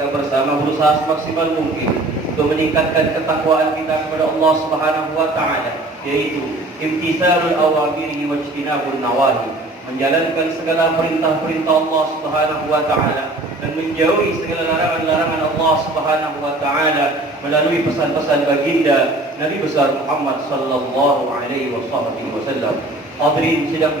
kita bersama berusaha semaksimal mungkin untuk meningkatkan ketakwaan kita kepada Allah Subhanahu wa taala, yaitu imtithalul awamiri wa ijtinabun nawahi, menjalankan segala perintah-perintah Allah Subhanahu wa taala dan menjauhi segala larangan-larangan Allah Subhanahu wa taala melalui pesan-pesan baginda Nabi besar Muhammad sallallahu alaihi wasallam. Hadirin sidang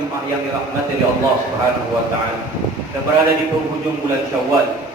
Jumat yang dirahmati oleh Allah Subhanahu wa taala. Kita berada di penghujung bulan Syawal.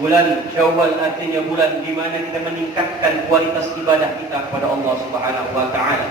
Bulan Syawal artinya bulan di mana kita meningkatkan kualitas ibadah kita kepada Allah Subhanahu wa taala.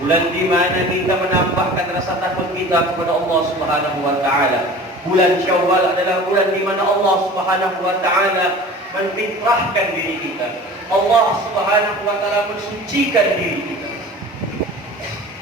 Bulan di mana kita menambahkan rasa takut kita kepada Allah Subhanahu wa taala. Bulan Syawal adalah bulan di mana Allah Subhanahu wa taala menfitrahkan diri kita. Allah Subhanahu wa taala mensucikan diri kita.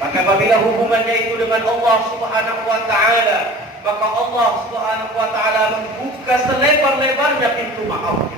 Maka apabila hubungannya itu dengan Allah Subhanahu wa taala, maka Allah Subhanahu wa taala membuka selebar-lebarnya pintu maaf.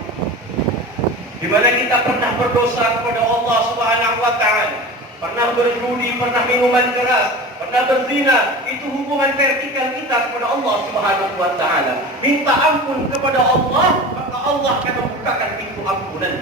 Di mana kita pernah berdosa kepada Allah Subhanahu wa taala, pernah berjudi, pernah minuman keras, pernah berzina, itu hubungan vertikal kita kepada Allah Subhanahu wa taala. Minta ampun kepada Allah, maka Allah akan membukakan pintu ampunan.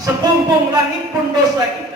Sebumbung langit pun dosa kita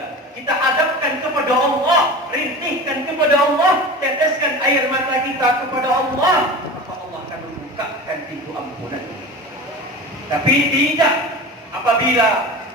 hadapkan kepada Allah, rintihkan kepada Allah, teteskan air mata kita kepada Allah, maka Allah akan membukakan pintu ampunan. Tapi tidak apabila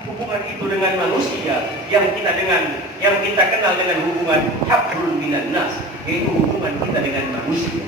hubungan itu dengan manusia yang kita kenal dengan hubungan hablum minan nas, yaitu hubungan kita dengan manusia.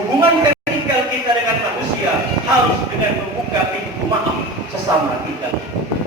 Hubungan vertikal kita dengan manusia harus dengan membuka pintu maaf sesama kita.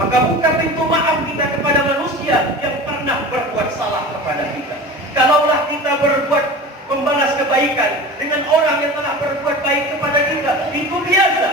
Maka buka pintu maaf kita kepada manusia yang pernah berbuat salah kepada kita. Kalaulah kita berbuat membalas kebaikan dengan orang yang telah berbuat baik kepada kita, itu biasa.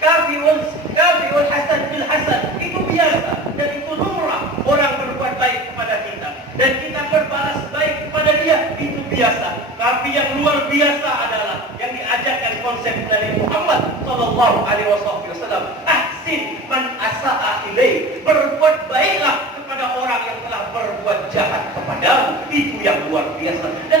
Kafiul hasan bil hasan, itu biasa dan itu lumrah. Orang berbuat baik kepada kita dan kita berbalas baik kepada dia, itu biasa. Tapi yang luar biasa adalah yang diajarkan konsep dari Muhammad sallallahu alaihi wasallam. Ahsin man asa'a ilaih, berbuat baiklah kepada orang yang telah berbuat jahat kepadamu. Itu yang luar biasa dan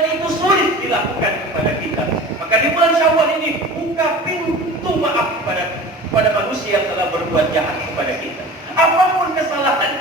itu sulit dilakukan kepada kita. Maka di bulan Syawal ini buka pintu maaf kepada manusia yang telah berbuat jahat kepada kita. Apapun kesalahan,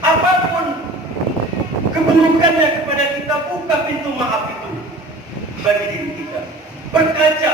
apapun keburukannya kepada kita, buka pintu maaf itu bagi diri kita. Berkaca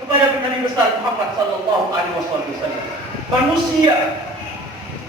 kepada Nabi besar Muhammad sallallahu alaihi wasallam, manusia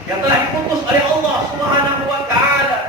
yang telah diputus oleh Allah Subhanahu wa taala.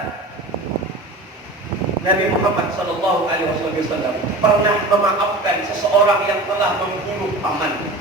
Nabi Muhammad sallallahu alaihi wasallam pernah memaafkan seseorang yang telah membunuh pamannya.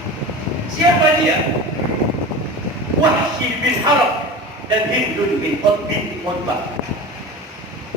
Siapa dia? Wahsy bin Harb dan Hindun bin Utbah.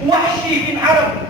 Wahsy bin Harb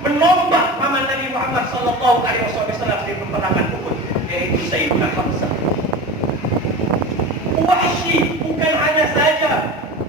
menombak paman Nabi Muhammad sallallahu alaihi wasallam di peperangan Uhud, yaitu Sayyidina Hamzah. Wahsy bukan hanya saja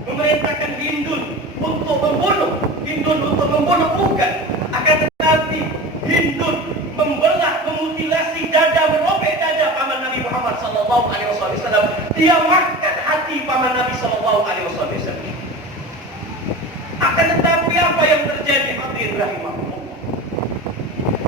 memerintahkan Hindun untuk membunuh, bukan, akan tetapi Hindun membelah, memutilasi dada, merobek dada paman Nabi Muhammad sallallahu alaihi wasallam. Dia makan hati paman Nabi sallallahu alaihi wasallam. Akan tetapi apa yang terjadi, hadirin rahimahullah?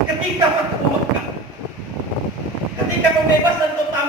Ketika Fathu Mekah, ketika pembebasan kota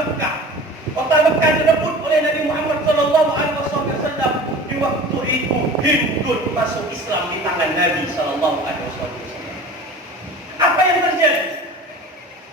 Mekah direbut oleh Nabi Muhammad sallallahu alaihi wasallam, di waktu itu Hindun masuk Islam di tangan Nabi sallallahu alaihi wasallam. Apa yang terjadi?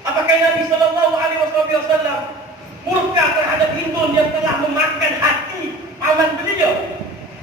Apakah Nabi sallallahu alaihi wasallam murka terhadap Hindun yang telah memakan hati paman beliau?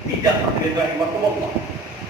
Tidak, hadirin rahimahullah.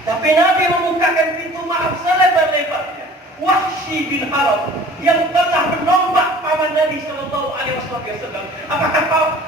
Tapi Nabi membukakan pintu maaf selebar-lebarnya. Wahsy bin Harb yang telah menombak paman Nabi sallallahu alaihi wasallam, apakah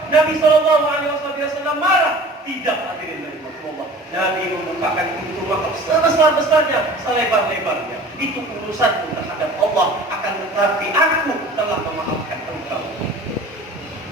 Nabi sallallahu alaihi wasallam marah? Tidak, hadirin rahimahullah. Nabi membukakan pintu maaf sebesar-besarnya, selebar-lebarnya. Itu urusanmu terhadap Allah, akan tetapi aku telah memaafkan engkau.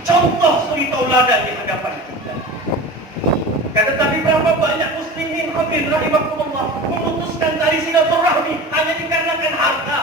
Contoh suri tauladan di hadapan kita. Tetapi berapa banyak muslimin, hadirin rahimahullah, memutuskan tali silaturahmi hanya dikarenakan harta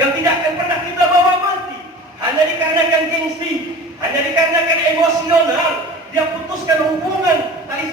yang tidak akan pernah kita bawa mati, hanya dikarenakan gengsi, hanya dikarenakan emosional. Dia putuskan hubungan tali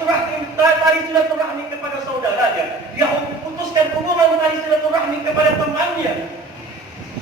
silaturahmi kepada saudaranya. Dia putuskan hubungan tali silaturahmi kepada temannya.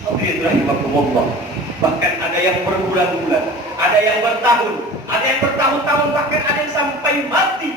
Hadirin rahimahullah. Bahkan ada yang berbulan-bulan, ada yang bertahun, ada yang bertahun-tahun, bahkan ada yang sampai mati.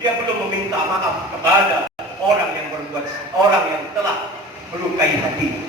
Dia belum meminta maaf kepada orang yang berbuat, orang yang telah melukai hati.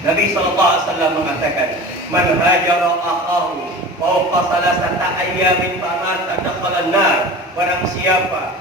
Nabi SAW mengatakan, "Man hajara akhahu fawqa salasata ayyamin famata dakhala an-nar." Barang siapa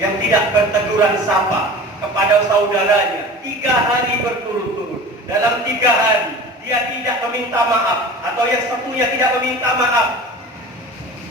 yang tidak berteguran sapa kepada saudaranya 3 hari berturut-turut, dalam 3 hari dia tidak meminta maaf, atau yang sepupunya tidak meminta maaf,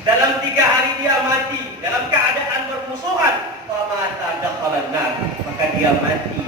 dalam 3 hari dia mati dalam keadaan bermusuhan, famata dakhala an-nar, maka dia mati,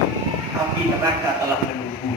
api neraka telah menunggu.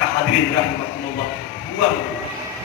Hadirin rahimakumullah, buang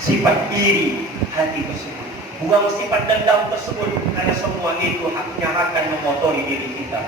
sifat iri hati tersebut, buang sifat dendam tersebut, karena semua itu haknya akan memotori diri kita.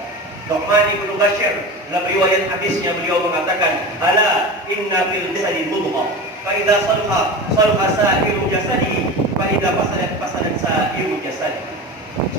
Nu'man ibn Bashir dalam riwayat hadisnya beliau mengatakan, "Ala inna fil jasadi mudghah, fa idza salaha sa'iru jasadihi, fa idza fasadat sa'iru jasadihi."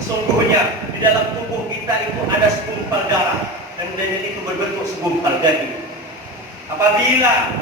Sesungguhnya di dalam tubuh kita itu ada segumpal darah, dan itu berbentuk segumpal daging. Apabila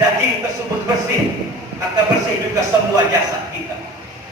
daging tersebut bersih, maka bersih juga semua jasad kita.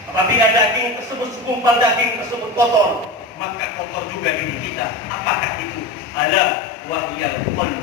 Apabila daging tersebut, segumpal daging tersebut kotor, maka kotor juga diri kita. Apakah itu? Ala wahyal qalb.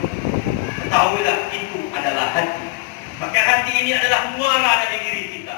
Ketahuilah itu adalah hati. Maka hati ini adalah muara dari diri kita.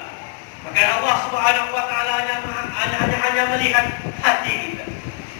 Maka Allah Subhanahu wa taala hanya melihat hati kita.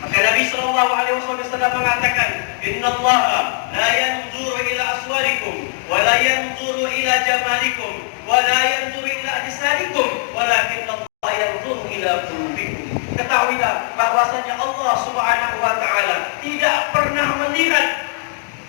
Maka Nabi sallallahu alaihi wasallam mengatakan, "Innallaha la yanzuru ila aswarikum wa la yanzuru ila jamalikum wa la yanzuru ila ajsadikum, walakinallaha yanzuru ila qulubikum." Ketahuilah bahwasanya Allah Subhanahu wa taala tidak pernah melihat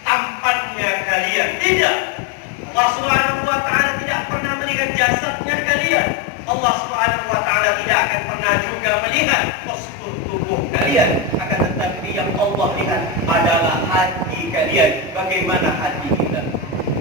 tampannya kalian. Tidak. Allah Subhanahu wa taala tidak pernah melihat jasadnya kalian. Allah Subhanahu wa taala tidak akan pernah juga melihat postur tubuh kalian. Akan tetapi yang Allah lihat adalah hati kalian. Bagaimana hati kita?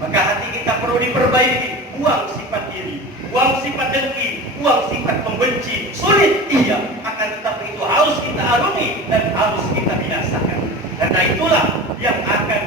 Maka hati kita perlu diperbaiki. Buang sifat iri, buang sifat dengki, buang sifat membenci. Sulit, iya, akan tetapi itu harus kita arungi dan harus kita binasakan. Karena itulah yang akan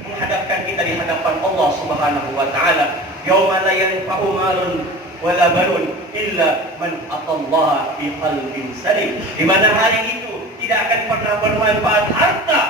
menghadapkan kita di hadapan Allah Subhanahu wa taala. Yauma la yanfa'u malun wala banun illa man atallaha bi qalbin salim. Di mana hari itu tidak akan pernah bermanfaat harta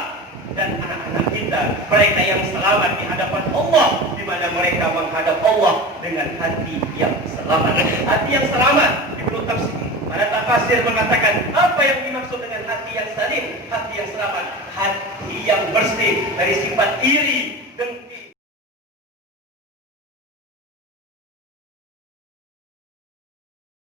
dan anak-anak kita, mereka yang selamat di hadapan Allah, di mana mereka menghadap Allah dengan hati yang selamat. Hati yang selamat, Ibnu Tafsir pada tafsir mengatakan, apa yang dimaksud dengan hati yang salim, hati yang selamat, hati yang bersih dari sifat iri, dengki,